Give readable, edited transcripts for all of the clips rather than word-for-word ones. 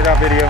I got video.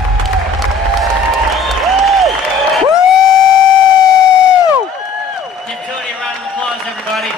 Give Cody a round of applause, everybody.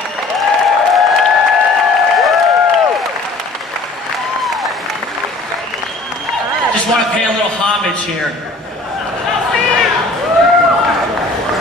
Just want to pay a little homage here.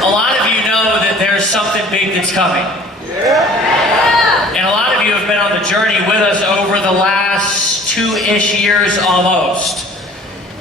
A lot of you know that there's something big that's coming. And a lot of you have been on the journey with us over the last 2-ish years almost.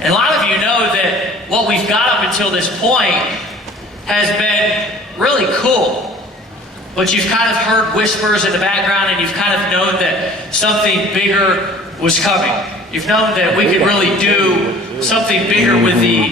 And a lot of you know that what we've got up until this point has been really cool. But you've kind of heard whispers in the background, and you've kind of known that something bigger was coming. You've known that we could really do something bigger with the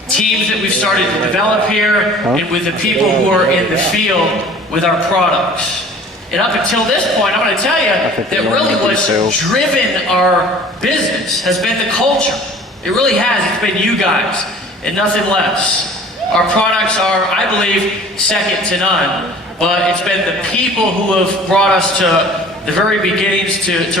teams that we've started to develop here and with the people who are in the field with our products. And up until this point, I'm going to tell you that really what's driven our business has been the culture. It really has. It's been you guys and nothing less. Our products are, I believe, second to none. But it's been the people who have brought us to the very beginnings to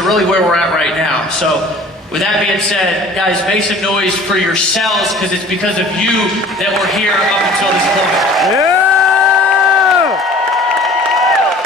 really where we're at right now. So with that being said, guys, make some noise for yourselves, because it's because of you that we're here up until this point. Yeah!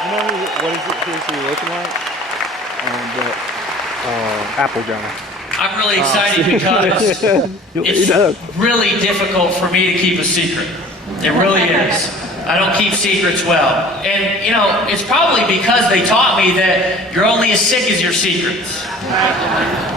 You know what is it seriously looking like? Apple guy. I'm really excited because it's really difficult for me to keep a secret. It really is. I don't keep secrets well. And, you know, it's probably because they taught me that you're only as sick as your secrets.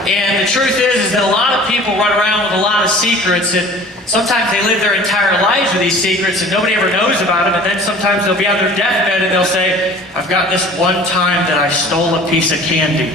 And the truth is that a lot of people run around with a lot of secrets, and sometimes they live their entire lives with these secrets and nobody ever knows about them, and then sometimes they'll be on their deathbed and they'll say, I've got this one time that I stole a piece of candy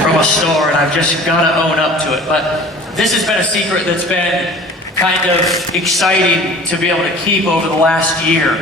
from a store and I've just got to own up to it. But this has been a secret that's been kind of exciting to be able to keep over the last year.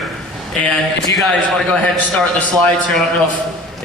And if you guys want to go ahead and start the slides here, I don't know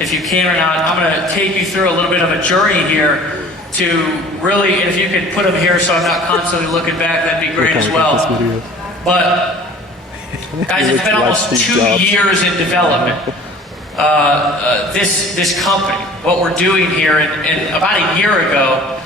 if you can or not, I'm going to take you through a little bit of a journey here to really, and if you could put them here so I'm not constantly looking back, that'd be great as well. But guys, it's been almost 2 years in development. This company, what we're doing here, and about a year ago,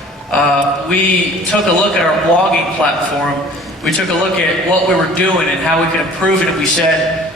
we took a look at our blogging platform. We took a look at what we were doing and how we could improve it, and we said,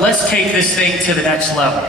let's take this thing to the next level.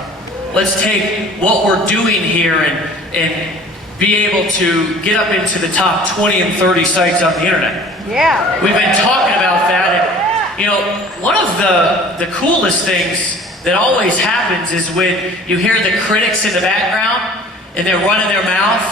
Let's take what we're doing here and be able to get up into the top 20 and 30 sites on the internet. Yeah. We've been talking about that, and you know, one of the coolest things that always happens is when you hear the critics in the background and they're running their mouth,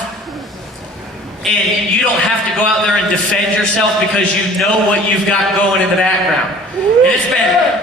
and you don't have to go out there and defend yourself because you know what you've got going in the background. And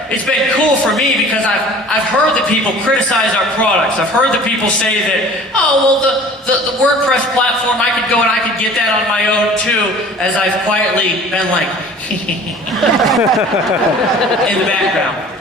it's been cool for me because I've heard that people criticize our products. I've heard that people say that, oh, well, the WordPress platform, I could go and I could get that on my own too, as I've quietly been like, in the background.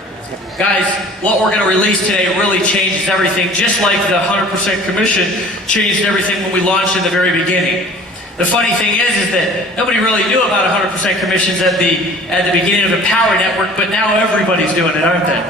Guys, what we're going to release today really changes everything, just like the 100% commission changed everything when we launched in the very beginning. The funny thing is that nobody really knew about 100% commissions at the beginning of the Power Network, but now everybody's doing it, aren't they?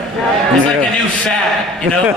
It's like a new fad, you know?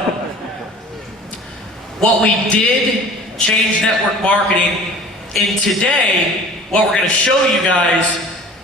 What we did change network marketing, and today, what we're going to show you guys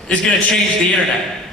is going to change the internet.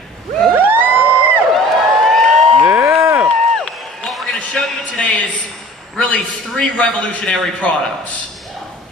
What we're going to show you today is really 3 revolutionary products.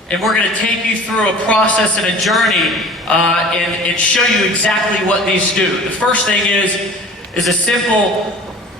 And we're going to take you through a process and a journey and show you exactly what these do. The first thing is a simple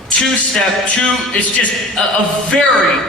2-step, it's just a very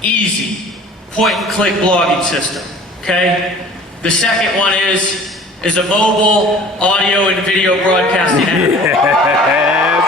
easy point-and-click blogging system, okay? The second one is a mobile audio and video broadcasting app.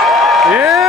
Yeah!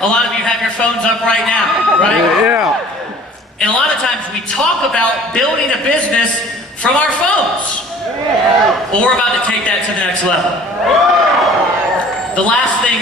A lot of you have your phones up right now, right? Yeah. And a lot of times we talk about building a business from our phones. Well, we're about to take that to the next level. The last thing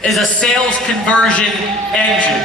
is a sales conversion engine.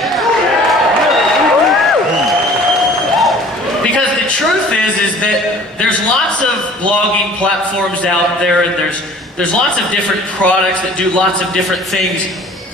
Because the truth is that there's lots of blogging platforms out there, and there's lots of different products that do lots of different things.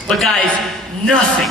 But guys, nothing,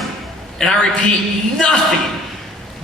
and I repeat, nothing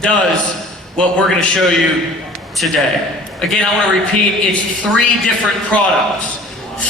does what we're going to show you today. Again, I want to repeat, it's 3 different products.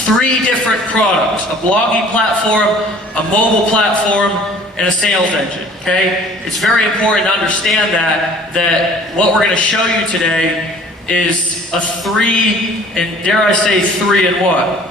3 different products. A blogging platform, a mobile platform, and a sales engine, okay? It's very important to understand that what we're going to show you today is a 3, and dare I say 3 in what?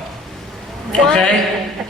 Okay?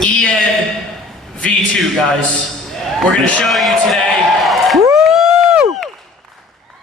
ENV2, guys. We're going to show you today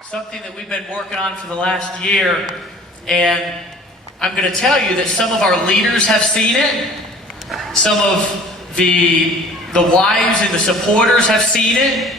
something that we've been working on for the last year, and I'm going to tell you that some of our leaders have seen it, some of the wives and the supporters have seen it,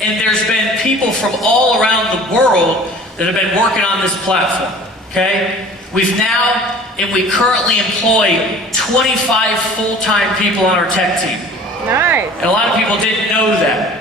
and there's been people from all around the world that have been working on this platform, okay? We've now, and we currently employ 25 full-time people on our tech team. Nice. And a lot of people didn't know that.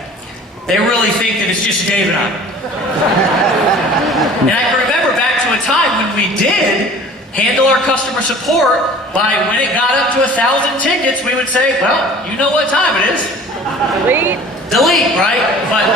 They really think that it's just Dave and I. And I can remember back to a time when we did handle our customer support by when it got up to 1,000 tickets, we would say, well, you know what time it is. Delete. Delete, right? But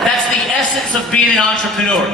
that's the essence of being an entrepreneur.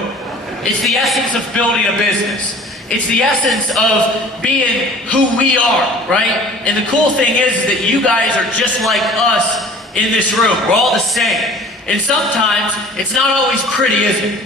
It's the essence of building a business. It's the essence of being who we are, right? And the cool thing is that you guys are just like us in this room. We're all the same. And sometimes it's not always pretty, is it?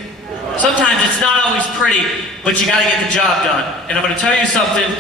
Sometimes it's not always pretty, but you got to get the job done. And I'm going to tell you something.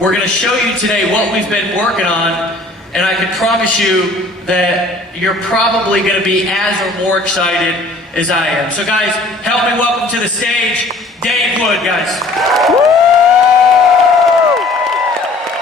We're going to show you today what we've been working on, and I can promise you that you're probably going to be as or more excited as I am. So guys, help me welcome to the stage Dave Wood, guys.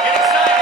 Get excited.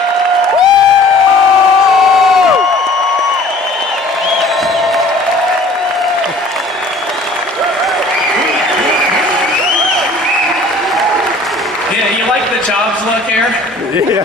Yeah, you like the Jobs look here? Yeah.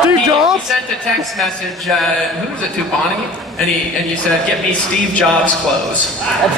Steve Jobs? He sent a text message, who was it, to Bonnie? And you said, get me Steve Jobs clothes. I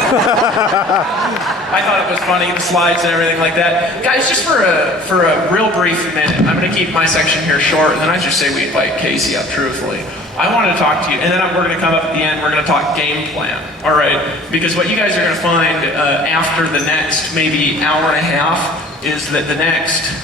thought it was funny, the slides and everything like that. Guys, just for a real brief minute, I'm going to keep my section here short, and then I just say we invite Casey up, truthfully. I wanted to talk to you, and then we're going to come up at the end, we're going to talk game plan, all right? Because what you guys are going to find after the next maybe hour and a half is that the next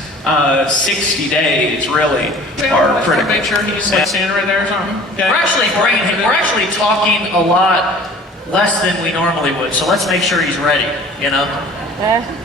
60 days really are critical. Make sure he's standing right there or something. Yeah. We're actually talking a lot less than we normally would, so let's make sure he's ready, you know?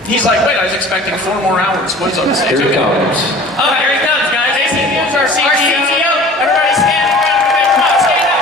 He's like, wait, I was expecting 4 more hours. What's on the stage? Here he comes. Oh, here he comes, guys. Here's our CTO. Our CTO. Everybody stand around. Come on, stand up.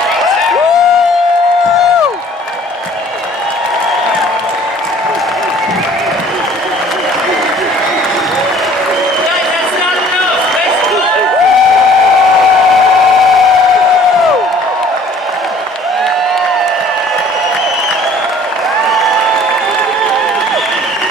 Guys, that's not enough. That's good.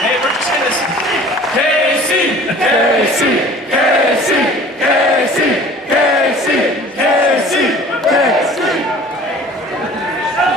Hey, we're just gonna Casey.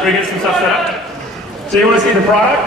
Can we get some stuff set up? So you want to see the product?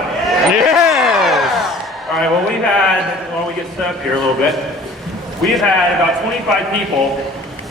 Yes! All right, well while we get set up here a little bit, we've had about 25 people,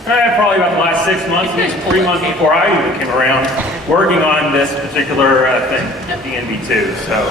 probably about the last 6 months, maybe 3 months before I even came around, working on this particular thing, the ENV2. So,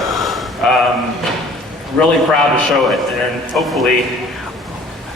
really proud to show it, and hopefully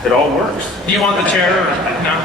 it all works. Do you want the chair or no?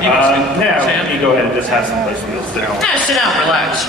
Yeah, you go ahead and just have some place for this down. Yeah, sit down, relax.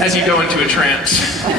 As you go into a trance. All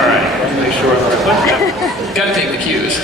right, let's make sure that Gotta take the cues.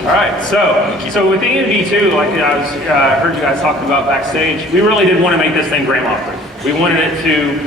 All right, so with the ENV2, like I heard you guys talking about backstage, we really did want to make this thing grandma-proof. We wanted it to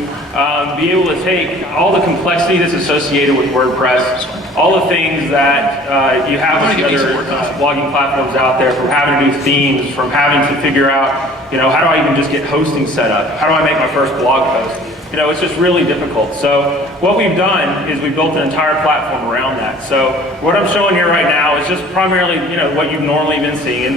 be able to take all the complexity that's associated with WordPress, all the things that you have with other blogging platforms out there, from having to do themes, from having to figure out, how do I even just get hosting set up? How do I make my first blog post? It's just really difficult. So what we've done is we've built an entire platform around that. So what I'm showing here right now is just primarily, what you've normally been seeing in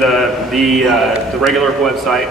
the regular website.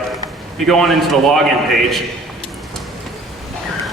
You go on into the login page,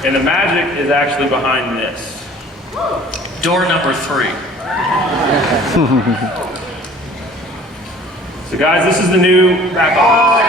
and the magic is actually behind this. Door number 3. So guys, this is the new back office.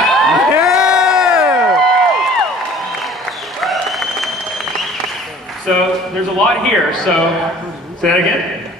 Yeah! So there's a lot here, so say that again.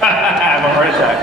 I have a heart attack.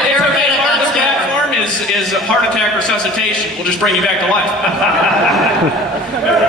Every part of the platform is a heart attack resuscitation. We'll just bring you back to life.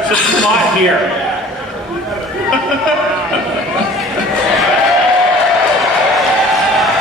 So there's a lot here.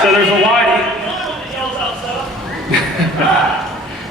So there's a lot.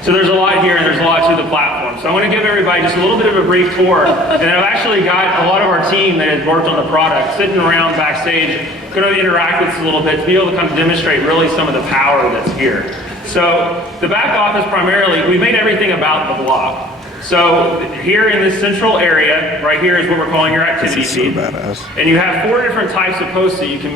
So there's a lot here, and there's a lot to the platform. So I want to give everybody just a little bit of a brief tour. And I've actually got a lot of our team that has worked on the product sitting around backstage, going to interact with us a little bit to be able to kind of demonstrate really some of the power that's here. So the back office primarily, we made everything about the blog. So here in this central area, right here is what we're calling your activity feed. And you have 4 different types of posts that you can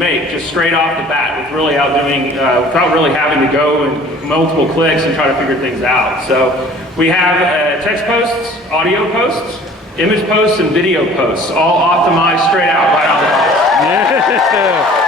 make just straight off the bat with really without really having to go and multiple clicks and try to figure things out. So we have text posts, audio posts, image posts, and video posts, all optimized straight out right on the box. Yeah.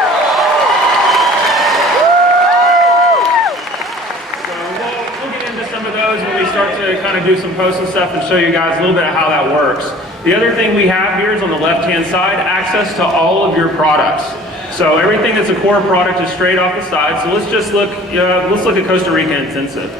When we start to kind of do some posts and stuff and show you guys a little bit of how that works. The other thing we have here is on the left-hand side, access to all of your products. So everything that's a core product is straight off the side. So let's just look at Costa Rica Intensive.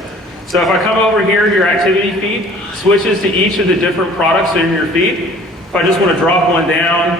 So if I come over here, your activity feed switches to each of the different products in your feed. If I just want to drop one down,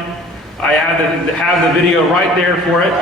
I have the video right there for it.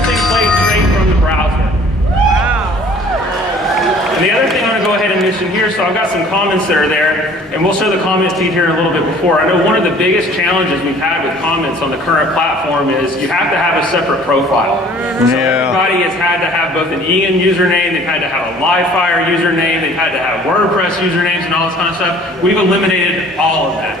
And the other thing I'm going to go ahead and mention here, so I've got some comments that are there, and we'll show the comment feed here in a little bit before. I know one of the biggest challenges we've had with comments on the current platform is you have to have a separate profile. So everybody has had to have both an EN username, they've had to have a Livefire username, they've had to have WordPress usernames and all this kind of stuff. We've eliminated all of that.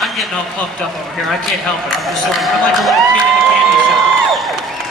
I'm getting all pumped up over here. I can't help it. I'm like a little kid in a candy shop.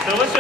So let's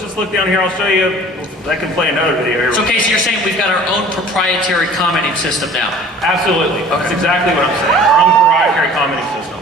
just look down here. I'll show you. I can play another video here. So Casey, you're saying we've got our own proprietary commenting system now? Absolutely. Okay. That's exactly what I'm saying. Our own proprietary commenting system.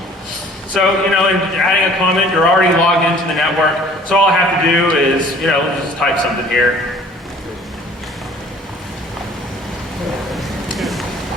So, in adding a comment, you're already logged into the network. So all I have to do is, just type something here.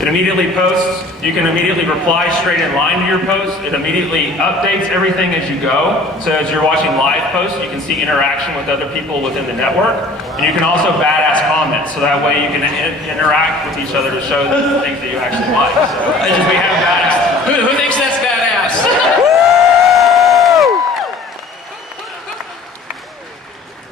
It immediately posts. You can immediately reply straight in line to your post. It immediately updates everything as you go. So as you're watching live posts, you can see interaction with other people within the network. And you can also badass comment. So that way you can interact with each other to show the things that you actually like. So we have badass. Who thinks that's badass?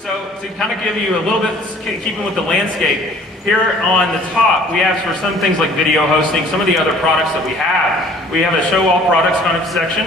So to kind of give you a little bit, keeping with the landscape, here on the top, we have for some things like video hosting, some of the other products that we have a show all products kind of section.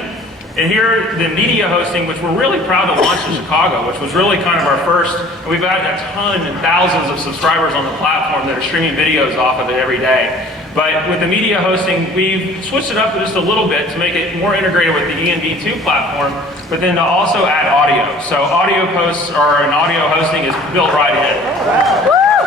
And here, the media hosting, which we're really proud to launch in Chicago, which was really kind of our first, and we've got a ton and thousands of subscribers on the platform that are streaming videos off of it every day. But with the media hosting, we've switched it up just a little bit to make it more integrated with the ENV2 platform, but then to also add audio. So audio posts and audio hosting is built right in.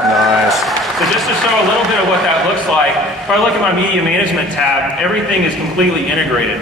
Nice. So just to show a little bit of what that looks like, if I look at my media management tab, everything is completely integrated.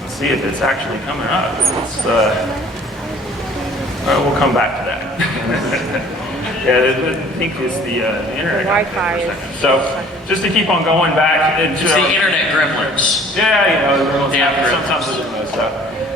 Let's see if it's actually coming up. We'll come back to that. Yeah, I think it's the internet. Wi-Fi. So just to keep on going back into It's the internet gremlins. Yeah, Damn sometimes it does stuff.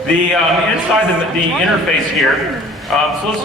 The inside the interface here. So let's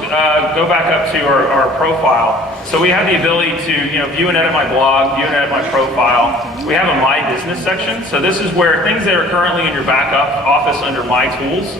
go back up to our profile. So we have the ability to view and edit my blog, view and edit my profile. We have a My Business section. So this is where things that are currently in your backup office under My Tools,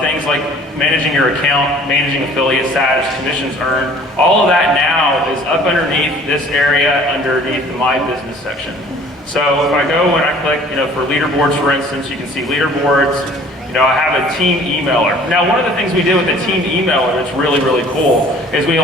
things like managing your account, managing affiliate status, commissions earned, all of that now is up underneath this area underneath the My Business section. So if I go and I click, for leaderboards, for instance, you can see leaderboards. I have a team emailer. Now, one of the things we did with the team emailer that's really, really cool is we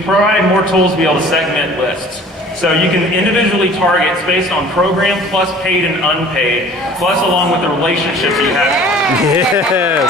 provided more tools to be able to segment lists. So you can individually target based on program plus paid and unpaid, plus along with the relationships you have. Yes.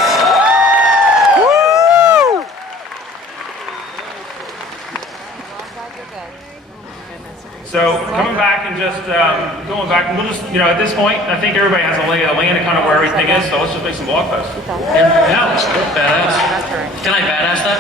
So coming back and just going back, and we'll just, at this point, I think everybody has a lay of the land of kind of where everything is, so let's just make some blog posts. Yeah, badass. Can I badass that?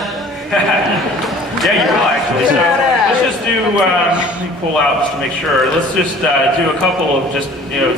Yeah, you will actually. So let's just do, let me pull out just to make sure. Let's just do a couple of just,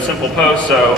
simple posts. So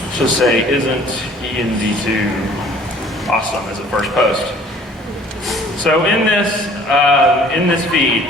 let's just say, isn't ENV2 awesome as a first post? So in this feed,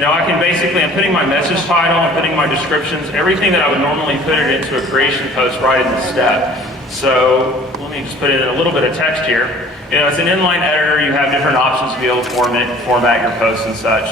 I can basically, I'm putting my message title, I'm putting my descriptions, everything that I would normally put it into a creation post right in the step. So let me just put in a little bit of text here. It's an inline editor. You have different options to be able to format your posts and such.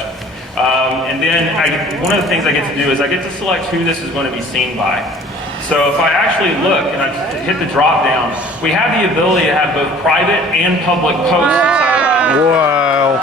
And then one of the things I get to do is I get to select who this is going to be seen by. So if I actually look and I hit the drop down, we have the ability to have both private and public posts inside. Wow.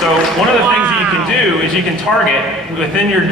So one of the things that you can do is you can target within your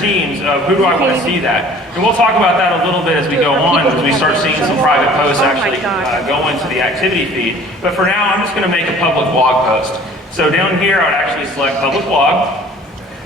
teams of who do I want to see that. And we'll talk about that a little bit as we go on, as we start seeing some private posts actually go into the activity feed. But for now, I'm just going to make a public blog post. So down here, I would actually select public blog,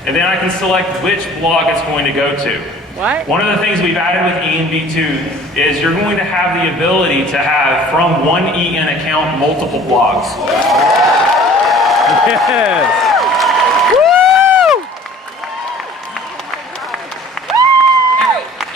and then I can select which blog it's going to go to. What? One of the things we've added with ENV2 is you're going to have the ability to have, from one EN account, multiple blogs. Yes.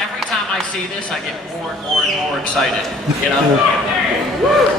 Every time I see this, I get more and more excited,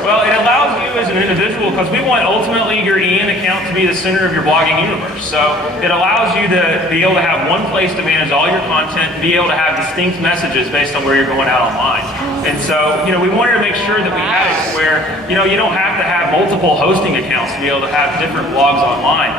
Well, it allows you as an individual, because we want ultimately your EN account to be the center of your blogging universe. So it allows you to be able to have one place to manage all your content, be able to have distinct messages based on where you're going out online. And so, we wanted to make sure that we had it where, you don't have to have multiple hosting accounts to be able to have different blogs online.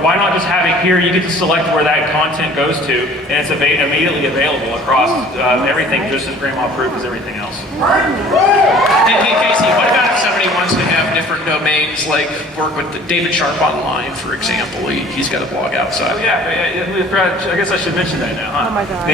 Why not just have it here? You get to select where that content goes to, and it's immediately available across everything, just as grandma-proof as everything else. Hey, Casey, what about if somebody wants to have different domains, like work with David Sharp Online, for example? He's got a blog outside. Oh, yeah, I guess I should mention that now, huh? Oh my God.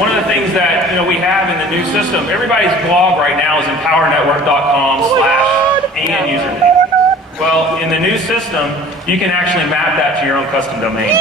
One of the things that we have in the new system, everybody's blog right now is empowernetwork.com/and username. Well, in the new system, you can actually map that to your own custom domain.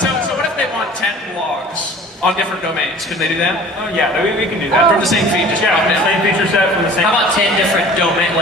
So what if they want 10 blogs on different domains? Could they do that? Oh, yeah, we can do that. From the same feed, just drop the down. same feature set from the same. How about 10 different domains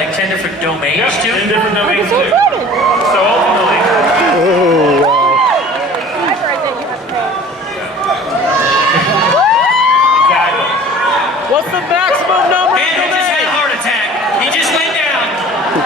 too? 10 different domains too. So ultimately, Oh, wow. exactly. What's the maximum number? And he just had a heart attack. He just went down.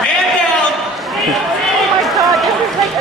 And down. Oh my God, this is like a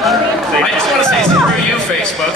dream. I just want to say screw you, Facebook.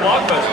Blog post.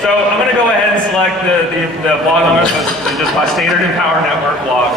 So I'm going to go ahead and select the blog I'm going to post, just my standard Empower Network blog.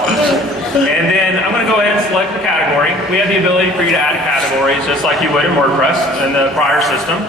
And then I'm going to go ahead and select the category. We have the ability for you to add categories just like you would in WordPress in the prior system.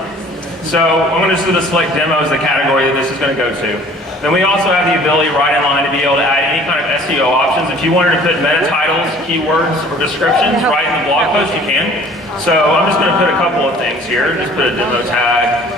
So I'm going to just select demo as the category that this is going to go to. Then we also have the ability right in line to be able to add any kind of SEO options. If you wanted to put meta titles, keywords, or descriptions right in the blog post, you can. So I'm just going to put a couple of things here. Just put a demo tag,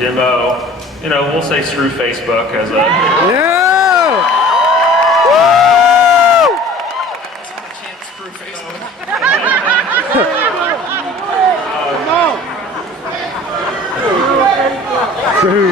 demo. We'll say screw Facebook as a. Yeah! I can't screw Facebook. Screw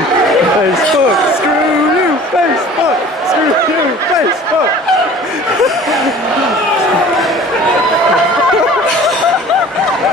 Facebook. Screw you, Facebook. Screw you, Facebook.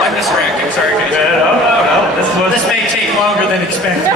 I'm misreacting, sorry guys. No. This may take longer than expected.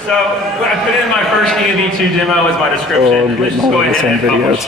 So I put in my first ENV2 demo as my description. Let's just go ahead and hit publish.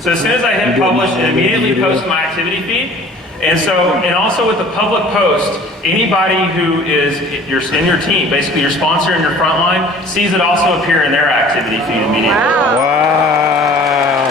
So as soon as I hit publish, it immediately posts my activity feed. And also with the public post, anybody who is in your team, basically your sponsor and your frontline, sees it also appear in their activity feed immediately. Wow.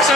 So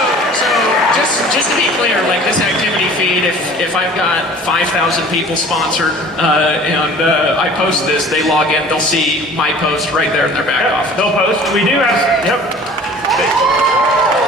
just to be clear, like this activity feed, if I've got 5,000 people sponsored and I post this, they log in, they'll see my post right there in their back office. They'll post. We do have,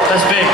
That's big.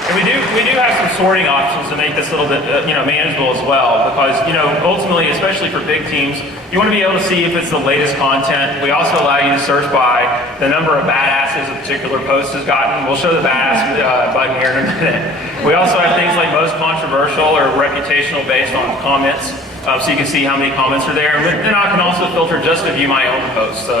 And we do have some sorting options to make this a little bit manageable as well, because ultimately, especially for big teams, you want to be able to see if it's the latest content. We also allow you to search by the number of badasses a particular post has gotten. We'll show the badass button here in a minute. We also have things like most controversial or reputational based on comments. So you can see how many comments are there. But then I can also filter just to view my own posts. So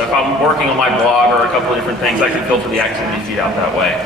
if I'm working on my blog or a couple of different things, I can filter the activity feed out that way.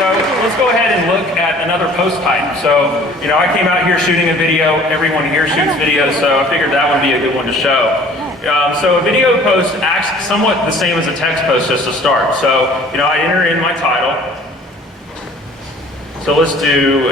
So let's go ahead and look at another post type. So, I came out here shooting a video. Everyone here shoots videos, so I figured that would be a good one to show. So a video post acts somewhat the same as a text post just to start. So, I enter in my title. So let's do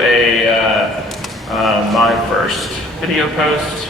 my first video post.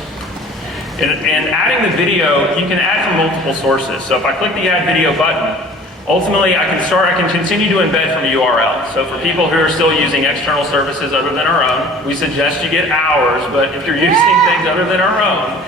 And adding the video, you can add from multiple sources. So if I click the add video button, ultimately I can continue to embed from a URL. So for people who are still using external services other than our own, we suggest you get ours, but if you're using things other than our own,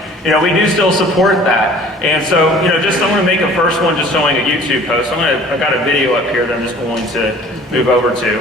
we do still support that. And so, I'm going to make a first one just showing a YouTube post. I've got a video up here that I'm just going to move over to.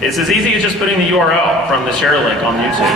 It's as easy as just putting the URL from the share link on YouTube.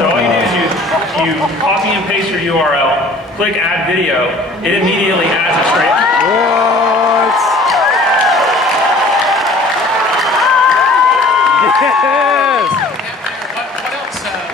So all you do is you copy and paste your URL, click add video, it immediately adds it straight. What? Yes!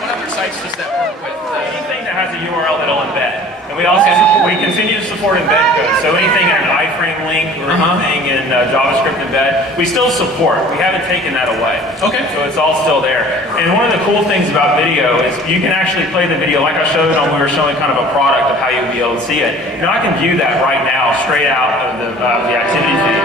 What other sites does that work with? Anything that has a URL that'll embed. And we also we continue to support embed code. So anything in an iframe link or anything in JavaScript embed, we still support. We haven't taken that away. Okay. So it's all still there. And one of the cool things about video is you can actually play the video like I showed on, we were showing kind of a product of how you'll be able to see it. I can view that right now straight out of the activity feed.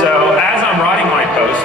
So as I'm writing my post,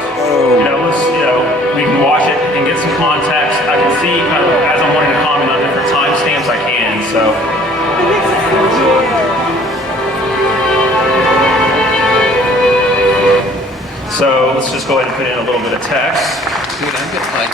we can watch it and get some context. I can see kind of as I'm wanting to comment on different timestamps I can. So let's just go ahead and put in a little bit of text. Dude, I'm getting like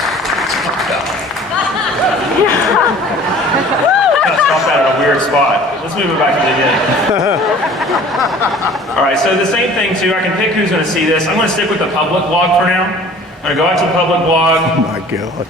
pumped up. Kind of stopped that at a weird spot. Let's move it back to the beginning. All right, so the same thing too. I can pick who's going to see this. I'm going to stick with the public blog for now. I'm going to go out to the public blog. Oh my God.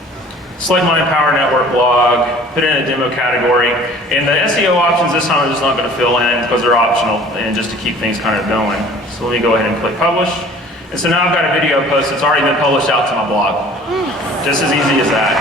Select my Empower Network blog, put in a demo category, and the SEO options this time I'm just not going to fill in because they're optional and just to keep things kind of going. So let me go ahead and click publish. And so now I've got a video post that's already been published out to my blog. Just as easy as that.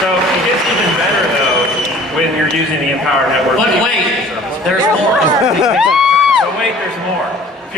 So it gets even better though when you're using the Empower Network. But wait, there's more. So wait, there's more.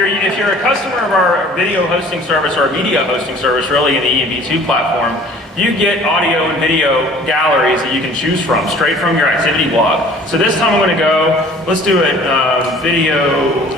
If you're a customer of our video hosting service or a media hosting service, really in the ENV2 platform, you get audio and video galleries that you can choose from, straight from your activity blog. So this time I'm going to go, let's do a video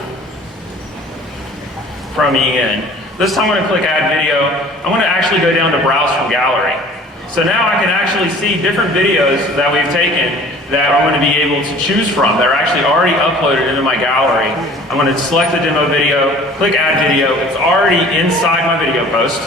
from EN. This time I'm going to click add video. I'm going to actually go down to browse from gallery. So now I can actually see different videos that we've taken that I'm going to be able to choose from that are actually already uploaded into my gallery. I'm going to select the demo video, click add video. It's already inside my video post.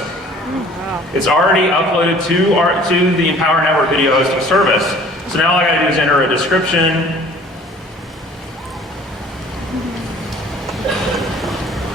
It's already uploaded to the Empower Network video hosting service. So now all I got to do is enter a description.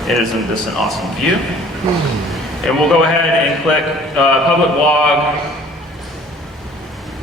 Isn't this an awesome view? And we'll go ahead and click public blog,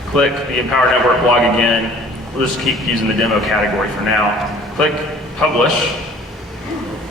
click the Empower Network blog again. We'll just keep using the demo category for now. Click publish.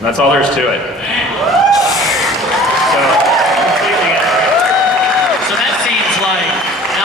That's all there is to it. So, completely in. So that seems like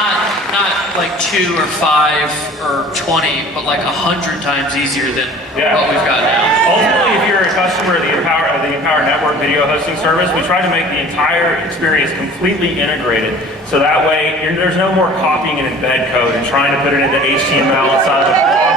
not like 2 or 5 or 20, but like 100 times easier than what we've got now. Ultimately, if you're a customer of the Empower Network video hosting service, we try to make the entire experience completely integrated. So that way, there's no more copying and embed code and trying to put it into HTML inside of the blog.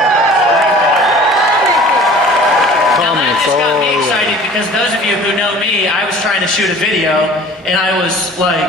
Now that just got me excited because those of you who know me, I was trying to shoot a video and I was like,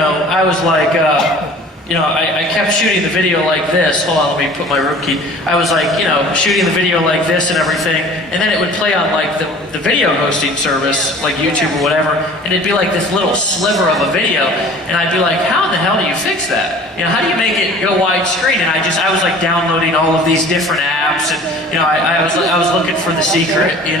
I kept shooting the video like this. Hold on, let me put my room key. I was like, shooting the video like this and everything, and then it would play on like the video hosting service, like YouTube or whatever, and it'd be like this little sliver of a video, and I'd be like, how in the hell do you fix that? How do you make it go widescreen? And I was like downloading all of these different apps, and I was looking for the secret, Can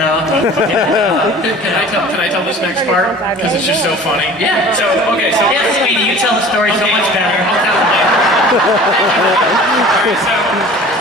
I tell this next part? Because it's just so funny. Yeah. So Sweetie, you tell the story so much better. I'll tell it later.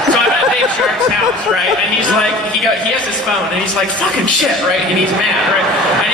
So I'm at Dave Shark's house, right? And he's like, he has his phone, and he's like, fucking shit, right? And he's mad, right? And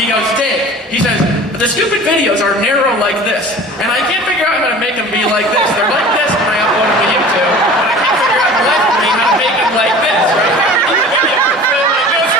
he goes, Dave, he says, the stupid videos are narrow like this, and I can't figure out how to make them be like this. They're like this when I upload them to YouTube, and I can't figure out the life of me how to make them like this, right? How do you get it to feel like this?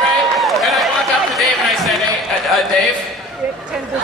Right? And I walked up to Dave and I said, hey, Dave? 10%.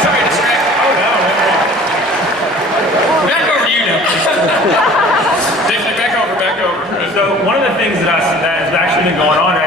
Sorry to distract. Oh no. Back over to you now. Dave, back over. So one of the things that has actually been going on,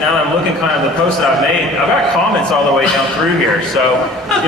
now that I'm looking kind of the posts that I've made, I've got comments all the way down through here. So, I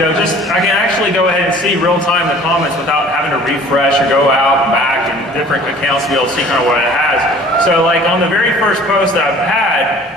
can actually go ahead and see real time the comments without having to refresh or go out and back and different accounts to be able to see kind of what it has. So like on the very first post that I've had,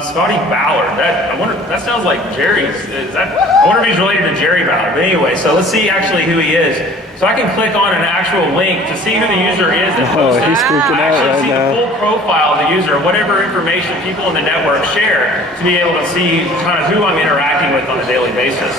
Scotty Ballard, that sounds like Jerry's. I wonder if he's related to Jerry Ballard. But anyway, so let's see actually who he is. So I can click on an actual link to see who the user is that posted. He's freaking out right see now. the full profile of the user, whatever information people in the network share, to be able to see kind of who I'm interacting with on a daily basis.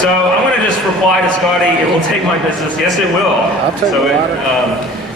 So I'm going to just reply to Scotty, it will take my business. Yes, it will.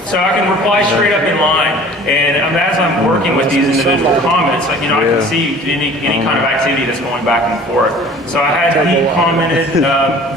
So I can reply straight up in line, and as I'm working with these individual comments, I can see any kind of activity that's going back and forth. So I had he commented,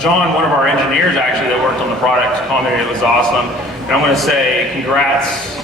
John, one of our engineers actually that worked on the product, commented it was awesome, and I'm going to say congrats.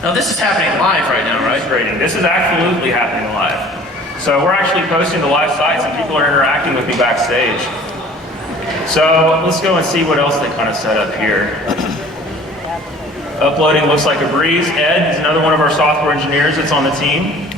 Now this is happening live right now, right? This is absolutely happening live. So we're actually posting to live sites, and people are interacting with me backstage. So let's go and see what else they kind of set up here. Uploading looks like a breeze. Ed is another one of our software engineers that's on the team.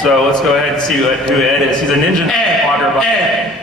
So let's go ahead and see who Ed is. He's a ninja blogger. Ed.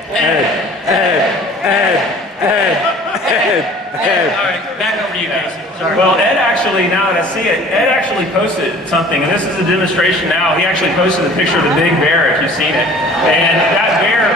All right, back over to you guys. Sorry. Well, Ed actually, now that I see it, Ed actually posted something, and this is a demonstration now. He actually posted a picture of the big bear, if you've seen it. And that bear,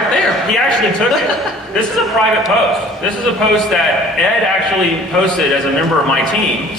he actually took it. This is a private post. This is a post that Ed actually posted as a member of my team,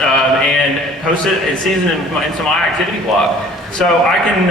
and posted and sees it into my activity blog. So I can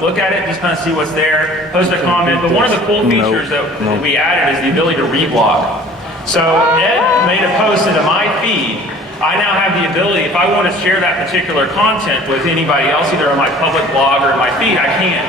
look at it, just kind of see what's there, post a comment. But one of the cool features that we added is the ability to reblog. So Ed made a post into my feed. I now have the ability, if I want to share that particular content with anybody else, either on my public blog or in my feed, I can.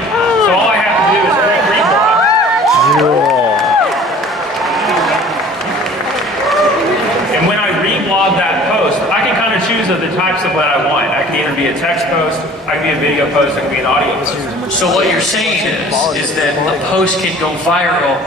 So all I have to do is click reblog. And when I reblog that post, I can kind of choose the types of what I want. I can either be a text post, I can be a video post, I can be an audio post. So what you're saying is that the post can go viral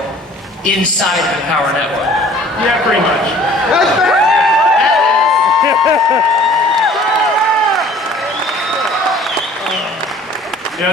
inside of the Empower Network. Yeah, pretty much.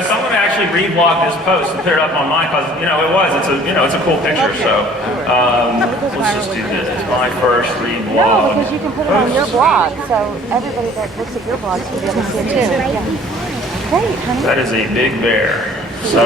Someone actually reblogged this post and put it up on mine because it's a cool picture. So let's just do this. It's my first reblog. No, because you can put it on your blog, so everybody that looks at your blog can be able to see it too. Yeah. Great, honey. That is a big bear. So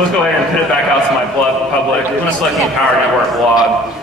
let's go ahead and put it back out to my public. I'm going to select the Empower Network blog,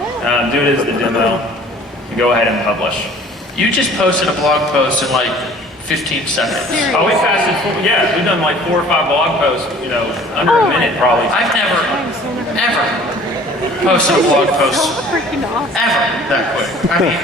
do it as the demo, and go ahead and publish. You just posted a blog post in like 15 seconds. Oh, we passed it. Yeah, we've done like 4 or 5 blog posts, under a minute probably. I've never, ever posted a blog post ever that quick. I mean,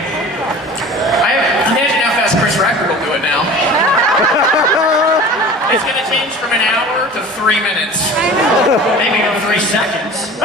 imagine how fast Chris Racker will do it now. It's going to change from an hour to 3 minutes. Maybe even 3 seconds.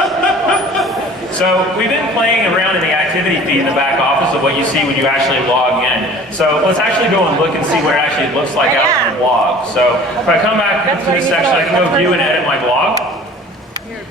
So we've been playing around in the activity feed in the back office of what you see when you actually log in. So let's actually go and look and see what it actually looks like out in the blog. So if I come back into this section, I can go view and edit my blog.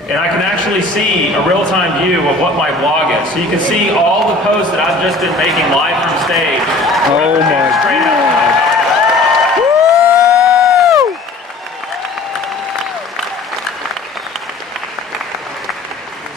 And I can actually see a real-time view of what my blog is. So you can see all the posts that I've just been making live from stage. Oh my God.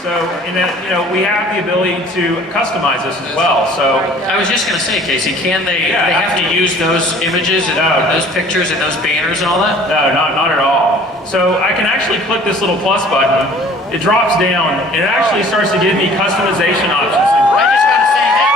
So, and then, we have the ability to customize this as well. So, I was just going to say, Casey, can they, Yeah, they have to use those images and those pictures and those banners and all that? no, not at all. So I can actually click this little plus button. It drops down, and it actually starts to give me customization options. I just got to say that.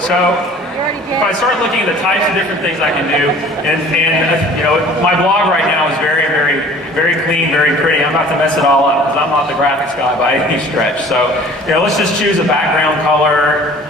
So if I start looking at the types of different things I can do, and my blog right now is very, very, very clean, very pretty. I'm about to mess it all up because I'm not the graphics guy by any stretch. So let's just choose a background color,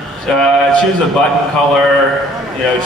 choose a button color,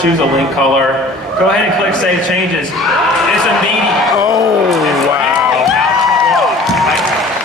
choose a link color. Go ahead and click Save Changes. It's immediate. Oh, wow.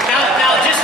Now, just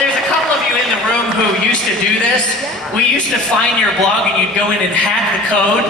there's a couple of you in the room who used to do this. We used to find your blog and you'd go in and hack the code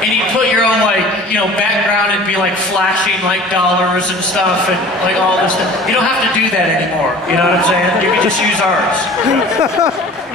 and you'd put your own background and be like flashing like dollars and stuff and like all this stuff. You don't have to do that anymore. You know what I'm saying? You can just use ours.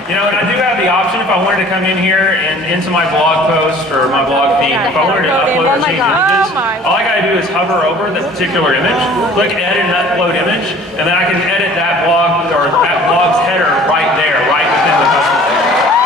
And I do have the option if I wanted to come in here and into my blog post or my blog feed, if I wanted to upload or change images, all I gotta do is hover over the particular image, click edit and upload image, and then I can edit that blog or that blog's header right there, right within the custom.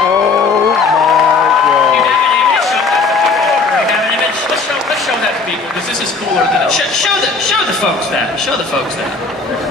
Oh my You God. have an image? You have an image? Let's show that to people because this is cooler than show the folks that. Show the folks that.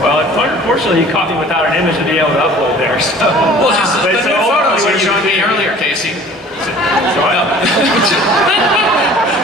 Well, unfortunately, you caught me without an image to be able to upload there. So, Well, just the so new photos what you showed me earlier, Casey.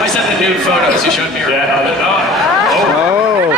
I said the new photos you showed me earlier. Yeah. Oh.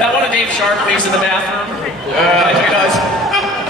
That one of Dave Sharpley's in the bathroom.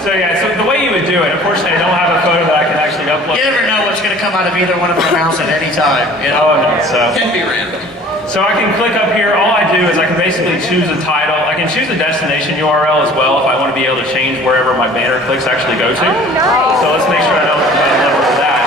So the way you would do it, unfortunately, I don't have a photo that I can actually upload. You never know what's going to come out of either one of our mouths at any time. Oh no. So. Can be random. So I can click up here. All I do is I can basically choose a title. I can choose a destination URL as well if I want to be able to change wherever my banner clicks actually go to. nice. So let's make sure I don't remember that.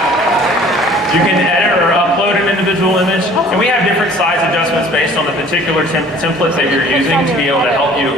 You can edit or upload an individual image, and we have different size adjustments based on the particular template that you're using to be able to help you,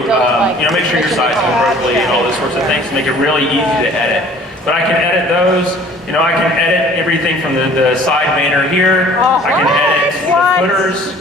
make sure your size is appropriately and all those sorts of things to make it really easy to edit. But I can edit those. I can edit everything from the side banner here. I can edit the footers.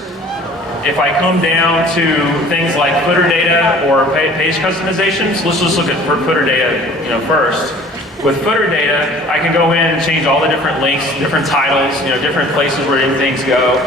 If I come down to things like footer data or page customizations, let's just look at footer data, first. With footer data, I can go in and change all the different links, different titles, different places where things go.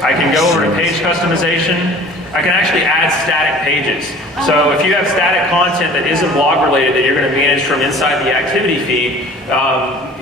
I can go over to page customization. I can actually add static pages. So if you have static content that isn't blog related that you're going to manage from inside the activity feed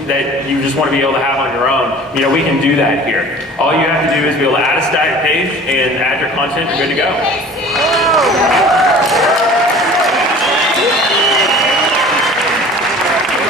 that you just want to be able to have on your own, we can do that here. All you have to do is be able to add a static page and add your content, you're good to go.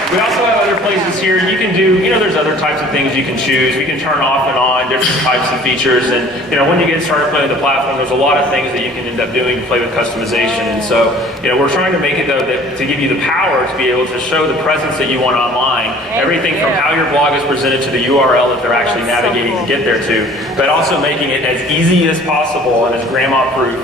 We also have other places here. You can do, there's other types of things you can choose. We can turn off and on different types of features. And, when you get started playing the platform, there's a lot of things that you can end up doing to play with customization. And so, we're trying to make it, though, to give you the power to be able to show the presence that you want online. Everything from how your blog is presented to the URL that they're actually navigating to get there to, but also making it as easy as possible and as grandma-proof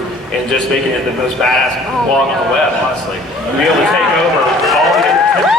and just making it the most badass blog on the web, honestly. To be able to take over all the other tips.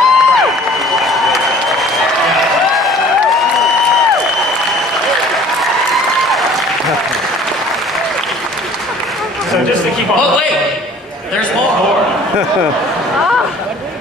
So just to keep on. Oh, wait. There's more.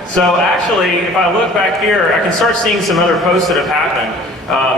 So actually, if I look back here, I can start seeing some other posts that have happened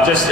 just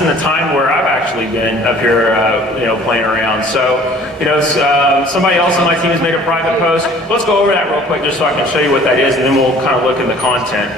in the time where I've actually been up here, playing around. So, somebody else on my team has made a private post. Let's go over that real quick just so I can show you what that is, and then we'll kind of look in the content.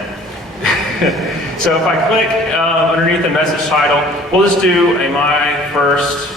So if I click underneath the message title, we'll just do my first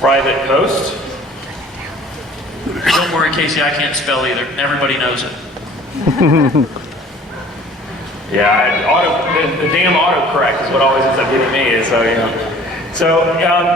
private post. Don't worry, Casey, I can't spell either. Everybody knows it. Yeah, the damn autocorrect is what always ends up getting me. So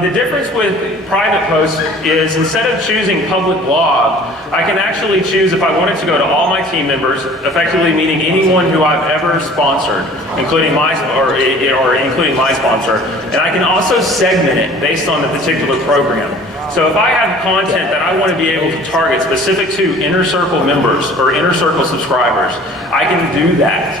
the difference with private posts is instead of choosing public blog, I can actually choose if I wanted to go to all my team members, effectively meaning anyone who I've ever sponsored, including my sponsor, and I can also segment it based on the particular program. So if I have content that I want to be able to target specific to Inner Circle members or Inner Circle subscribers, I can do that.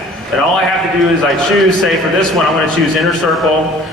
And all I have to do is I choose, say for this one, I'm going to choose Inner Circle.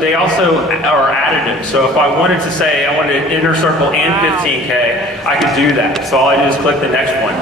They also are additive. So if I wanted to say I wanted Inner Circle and 15K, I could do that. So all I do is click the next one.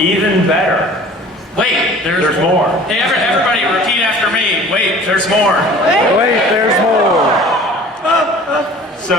Even better. Wait, there's more. Hey, everybody, repeat after me. Wait, there's more. Wait, there's more. So,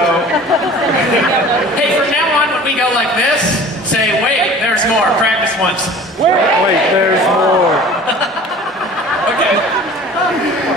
Hey, from now on, when we go like this, say, wait, there's more. Practice once. Wait, there's more. Okay.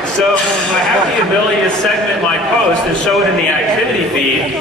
So I have the ability to segment my post and show it in the activity feed,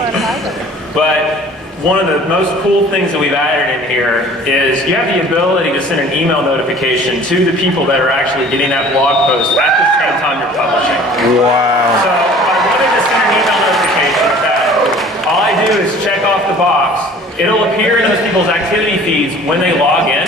but one of the most cool things that we've added in here is you have the ability to send an email notification to the people that are actually getting that blog post at the same time you're publishing. Wow. So if I wanted to send an email notification that all I do is check off the box. It'll appear in those people's activity feeds when they log in,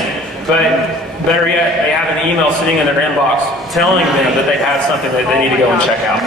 but better yet, they have an email sitting in their inbox telling them that they have something that they need to go and check out.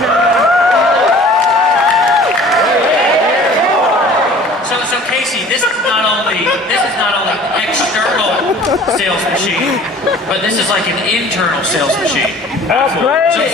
So Casey, this is not only external sales machine, but this is like an internal sales machine. So if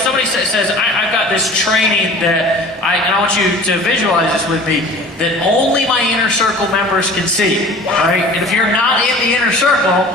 somebody says, I've got this training that and I want you to visualize this with me, that only my Inner Circle members can see, right? And if you're not in the Inner Circle,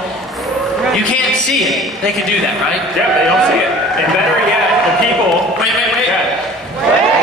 you can't see it. They can do that, right? Yeah, they don't see it. And better yet, the people... Wait. Yeah.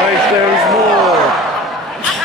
Wait, there's more.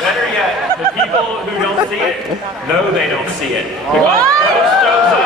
Better yet, the people who don't see it know they don't see it. Because the post shows up.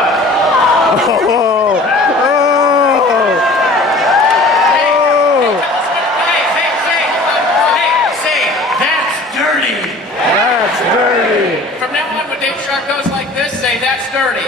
Say, that's dirty. That's dirty. From now on, when Dave Shark goes like this, say, that's dirty.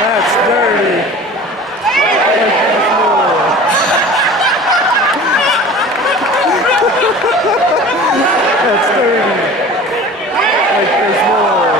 That's dirty. That's dirty. Like there's more.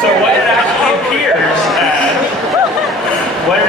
So what it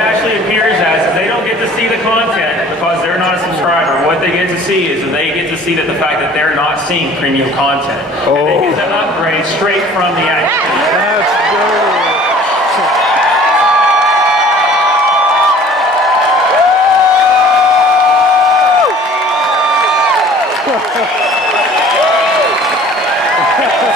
actually appears as is they don't get to see the content because they're not a subscriber. What they get to see is they get to see the fact that they're not seeing premium content. And they get an upgrade straight from the app. That's dirty.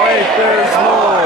Wait, there's more.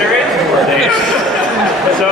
There is more there. So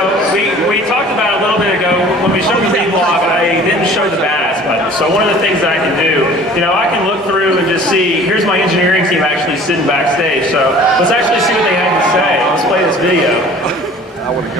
we talked about a little bit ago when we showed the reblog, I didn't show the badass button. So one of the things that I can do, I can look through and just see, here's my engineering team actually sitting backstage. So let's actually see what they had to say. Let's play this video.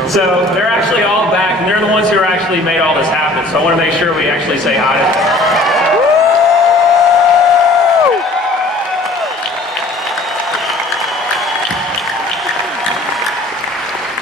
So they're actually all back, and they're the ones who actually made all this happen. So I want to make sure we actually say hi to them.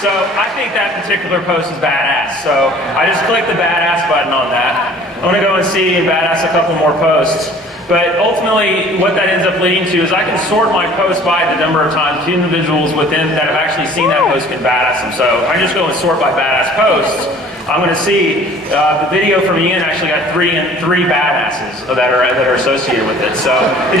So I think that particular post is badass. So I just click the badass button on that. I want to go and see and badass a couple more posts. But ultimately, what that ends up leading to is I can sort my posts by the number of times the individuals within that have actually seen that post can badass them. So I just go and sort by badass posts. I'm going to see the video from Ian actually got three badasses that are associated with it. So it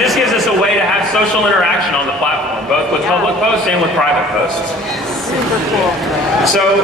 just gives us a way to have social interaction on the platform, both with public posts and with private posts. Super cool. So,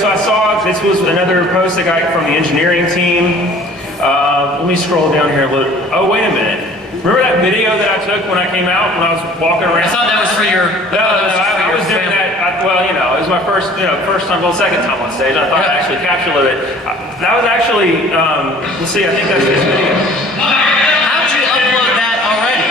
so I saw this was another post I got from the engineering team. Let me scroll down here a little. Oh, wait a minute. Remember that video that I took when I came out, when I was walking around? I thought that was for your... I was doing that. It was my first time, second time on stage. I thought I actually captured it. That was actually, let's see, I think that's this video. How'd you upload that already?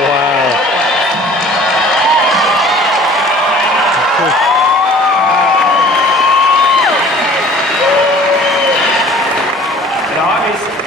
Wow.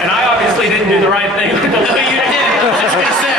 And I obviously didn't do the right thing. No, you didn't. I was just going to say.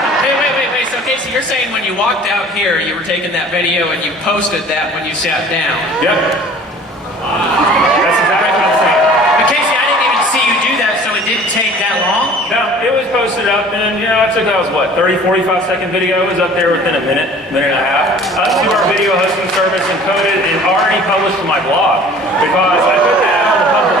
Hey, wait. So, Casey, you're saying when you walked out here, you were taking that video and you posted that when you sat down. Yep. That's exactly what I'm saying. But, Casey, I didn't even see you do that, so it didn't take that long? No, it was posted up, and I took that was what, 30, 45-second video. It was up there within a minute and a half. To our video hosting service encoded and already published to my blog because I put that out on the public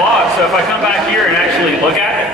blog. So if I come back here and actually look at it,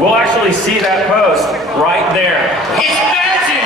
we'll actually see that post right there. It's magic!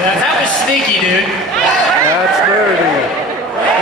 That was sneaky, dude. That's dirty.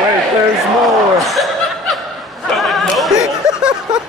Wait, there's more.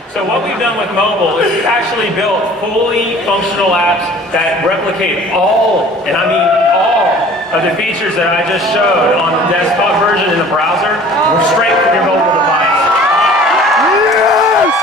So what we've done with mobile is we've actually built fully functional apps that replicate all, and I mean all, of the features that I just showed on the desktop version in the browser. We're straight from your mobile device. Yes!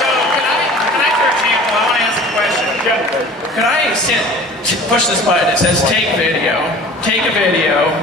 So, can I, for example, I want to ask a question. Could I push this button that says take a video,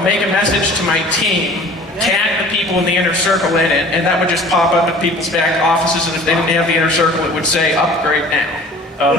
make a message to my team, tag the people in the inner circle in it, and that would just pop up in people's back offices, and if they didn't have the inner circle, it would say upgrade now.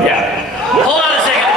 Yeah. Hold on a second.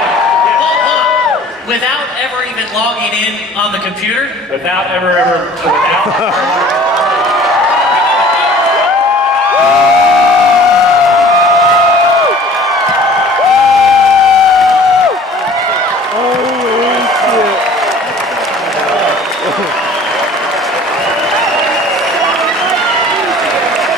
Hold on. Without ever even logging in on the computer? Without.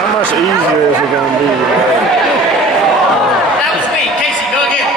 How much easier is it going to be? That was me. Casey, go again.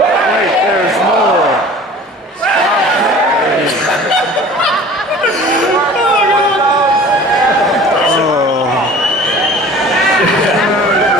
Wait, there's more.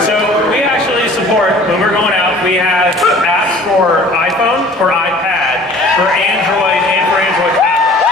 So we actually support, when we're going out, we have apps for iPhone, for iPad, for Android, and for Android tablet.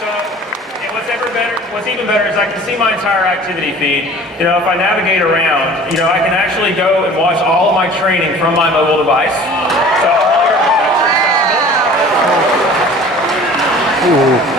So and what's even better is I can see my entire activity feed. If I navigate around, I can actually go and watch all of my training from my mobile device. So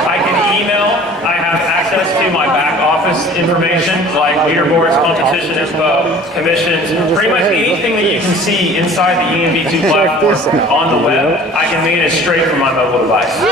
I can email, I have access to my back office information, like leaderboards, competition info, commissions, pretty much anything that you can see inside the ENV2 platform on the web, I can manage straight from my mobile device. So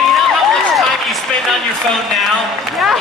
you know how much time you spend on your phone now? Yeah.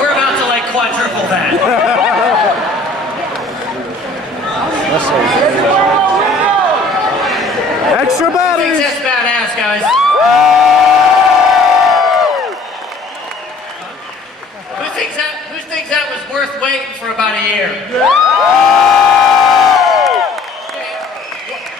We're about to quadruple that. Extra I think batteries! that's badass, guys. Who thinks that was worth waiting for about a year?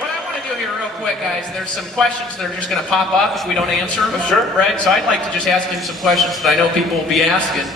What I want to do here real quick, guys, there's some questions that are just going to pop up if we don't answer them. Sure. Right? So I'd like to just ask him some questions that I know people will be asking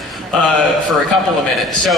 for a couple of minutes. So,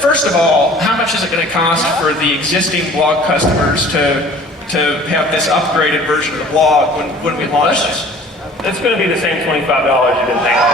first of all, how much is it going to cost for the existing blog customers to have this upgraded version of the blog when we launch this? It's going to be the same $25 you've been paying.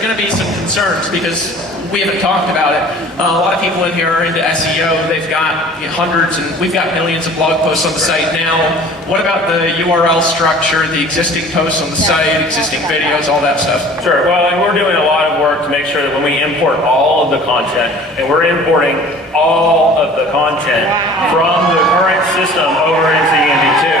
because we haven't talked about it. A lot of people in here are into SEO. They've got hundreds, and we've got millions of blog posts on the site now. What about the URL structure, the existing posts on the site, existing videos, all that stuff? Sure. Well, and we're doing a lot of work to make sure that when we import all of the content, and we're importing all of the content from the current system over into ENV2.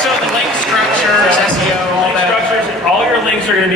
So the link structures, SEO, all that. Structures, all your links are going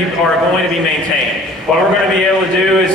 to be maintained. What we're going to be able to do is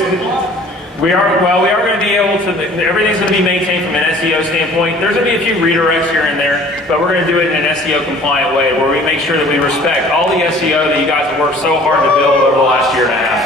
we are going to be able to, everything's going to be maintained from an SEO standpoint. There's going to be a few redirects here and there, but we're going to do it in an SEO compliant way where we make sure that we respect all the SEO that you guys have worked so hard to build over the last year and a half.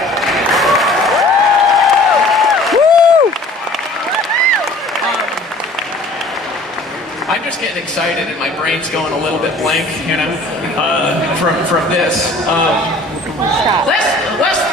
I'm just getting excited and my brain's going a little bit blank, from this.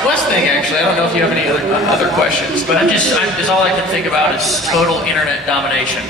Last thing, actually, I don't know if you have any other questions, but it's all I can think about is total internet domination.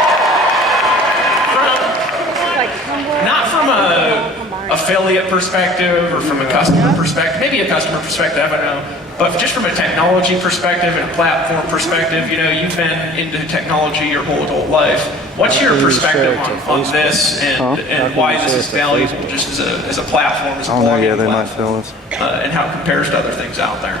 Not from a affiliate perspective or from a customer perspective, maybe a customer perspective, I don't know, but just from a technology perspective and a platform perspective, you've been into technology your whole adult life. What's your perspective on this and why this is valuable just as a platform, as a blogging platform, and how it compares to other things out there?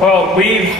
Well, we've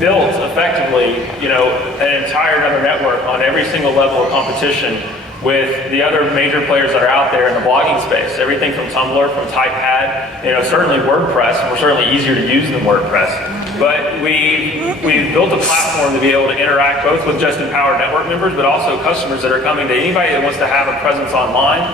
built effectively, an entire another network on every single level of competition with the other major players that are out there in the blogging space. Everything from Tumblr, from Typepad, certainly WordPress, and we're certainly easier to use than WordPress. But we've built a platform to be able to interact both with just Empowered Network members, but also customers that are coming to anybody that wants to have a presence online.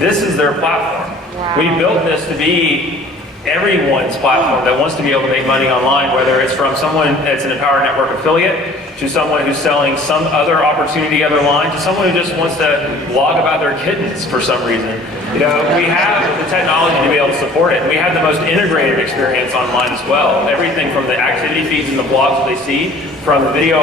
This is their platform. Wow. We built this to be everyone's platform that wants to be able to make money online, whether it's from someone that's an Empowered Network affiliate, to someone who's selling some other opportunity other line, to someone who just wants to blog about their kittens for some reason. We have the technology to be able to support it. And we have the most integrated experience online as well. Everything from the activity feeds and the blogs that they see, from the video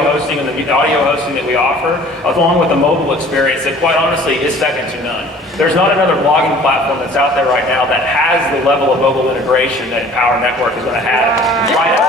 hosting and the audio hosting that we offer, along with the mobile experience that quite honestly is second to none. There's not another blogging platform that's out there right now that has the level of mobile integration that Empowered Network is going to have right now.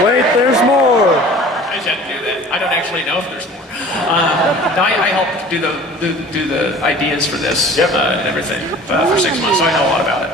Wait, there's more. I shouldn't do that. I don't actually know if there's more. I helped do the ideas for this and everything for 6 months, so I know a lot about it.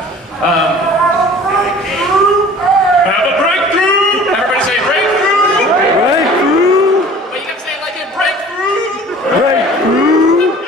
Have a breakthrough! Everybody say breakthrough! Breakthrough! But you gotta say it like a breakthrough! Breakthrough!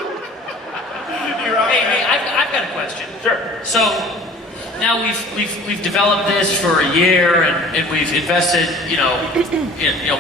Hey, I've got a question. Sure. So now we've developed this for a year and we've invested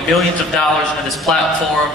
millions of dollars into this platform.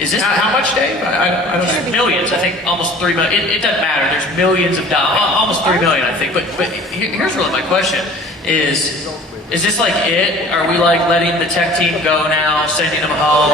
Is this how much, Dave? I don't know. Millions? I think almost 3 million. It doesn't matter. There's millions of dollars, almost 3 million, I think. But here's really my question: Is this like it? Are we like letting the tech team go now, sending them home?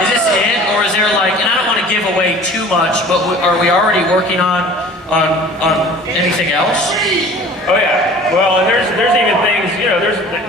Is this it, or is there like? And I don't want to give away too much, but are we already working on anything else? Oh yeah. Well, and there's even things,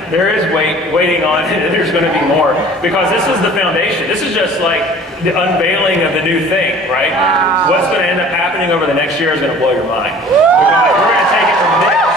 there is waiting on it, and there's going to be more, because this is the foundation. This is just like the unveiling of the new thing, right? Wow. What's going to end up happening over the next year is going to blow your mind. Because we're going to take it from this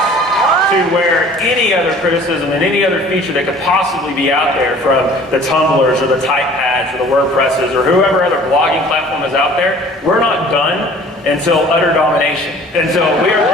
to where any other criticism and any other feature that could possibly be out there from the Tumblrs or the Typepads or the WordPresses or whoever other blogging platform is out there, we're not done until utter domination. Until we are...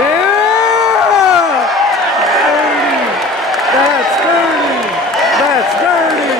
Yeah! That's dirty! That's dirty!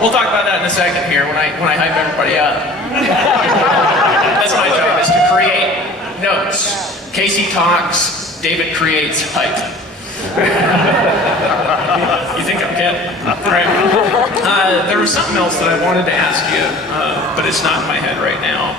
We'll talk about that in a second here when I hype everybody up. That's my job, is to create notes. Casey talks, David creates hype. You think I'm kidding? Right. There was something else that I wanted to ask you, but it's not in my head right now.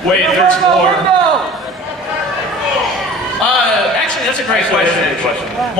Wait, there's more. Actually, that's a great question.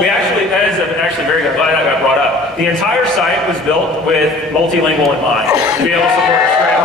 That is actually very good. Glad that got brought up. The entire site was built with multilingual in mind, to be able to support Australia.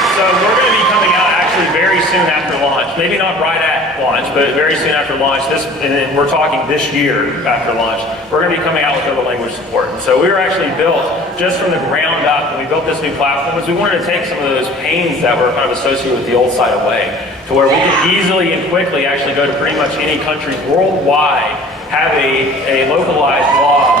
So we're going to be coming out actually very soon after launch. Maybe not right at launch, but very soon after launch. And then we're talking this year after launch. We're going to be coming out with other language support. And so we were actually built just from the ground up. When we built this new platform, was we wanted to take some of those pains that were kind of associated with the old site away, to where we can easily and quickly actually go to pretty much any country worldwide, have a localized blog,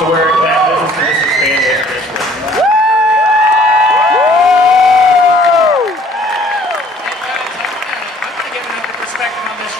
to where that business can just expand exponentially.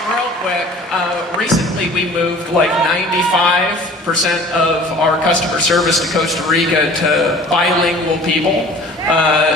Real quick, recently we moved like 95% of our customer service to Costa Rica to bilingual people,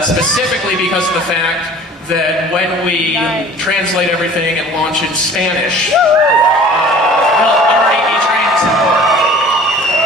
specifically because of the fact that when we translate everything and launch in Spanish, they'll already be trained to support.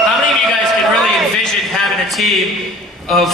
How many of you guys can really envision having a team of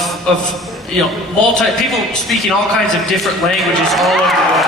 people speaking all kinds of different languages all over the world?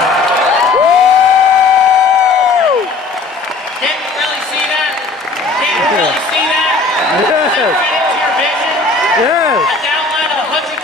Yes. A downline of 100,000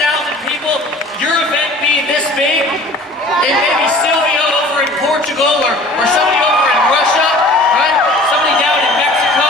people, your event being this big, and maybe Silvio over in Portugal or somebody over in Russia, right? Somebody down in Mexico,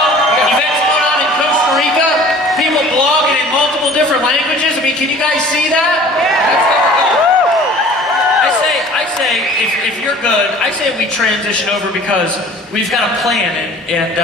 events going on in Costa Rica, people blogging in multiple different languages. I mean, can you guys see that? That's what we're going. I say, if you're good, I say we transition over because we've got a plan, and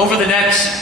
over the next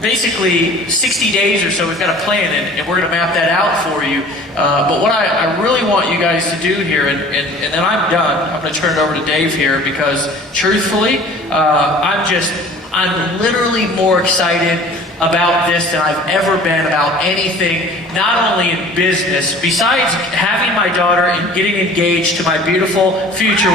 basically 60 days or so, we've got a plan, and we're going to map that out for you. But what I really want you guys to do here, and then I'm done. I'm going to turn it over to Dave here, because truthfully, I'm literally more excited about this than I've ever been about anything, not only in business, besides having my daughter and getting engaged to my beautiful future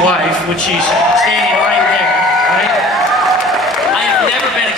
wife, which she's standing right there, right? I have never been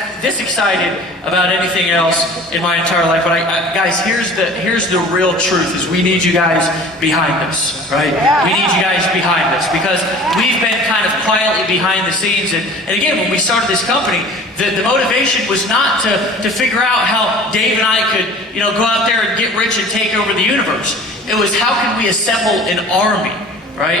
this excited about anything else in my entire life. But guys, here's the real truth: is we need you guys behind us, right? We need you guys behind us, because we've been kind of quietly behind the scenes. And again, when we started this company, the motivation was not to figure out how Dave and I could, go out there and get rich and take over the universe. It was, how can we assemble an army? Right?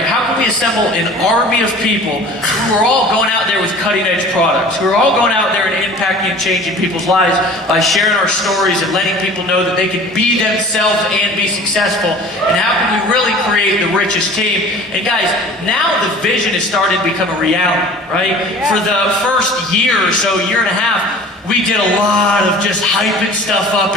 How can we assemble an army of people who are all going out there with cutting-edge products, who are all going out there and impacting and changing people's lives by sharing our stories and letting people know that they can be themselves and be successful? And how can we really create the richest team? And guys, now the vision is starting to become a reality, right? For the first year or so, year and a half, we did a lot of just hyping stuff up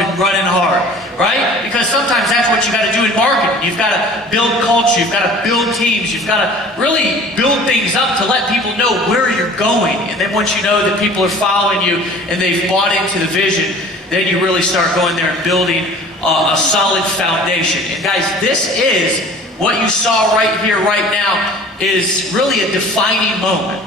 and running hard, right? Because sometimes that's what you got to do in marketing. You've got to build culture, you've got to build teams, you've got to really build things up to let people know where you're going. And then once you know that people are following you and they've bought into the vision, then you really start going there and building a solid foundation. And guys, this is what you saw right here, right now, is really a defining moment.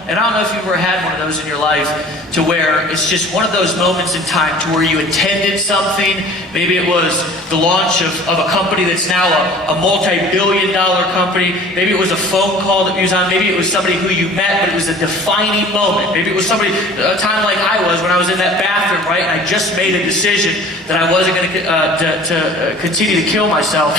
And I don't know if you've ever had one of those in your life, to where it's just one of those moments in time to where you attended something. Maybe it was the launch of a company that's now a multi-billion-dollar company. Maybe it was a phone call that you was on. Maybe it was somebody who you met, but it was a defining moment. Maybe it was somebody, a time like I was when I was in that bathroom, right? And I just made a decision that I wasn't going to continue to kill myself.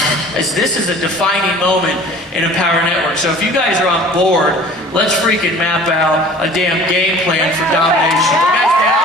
As this is a defining moment in Empower Network. So if you guys are on board, let's freaking map out a damn game plan for domination. You guys down?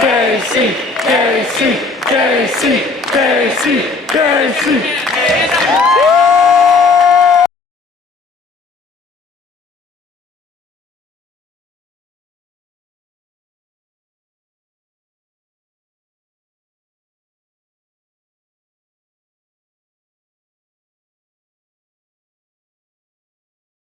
KC, KC, KC, KC, KC, KC.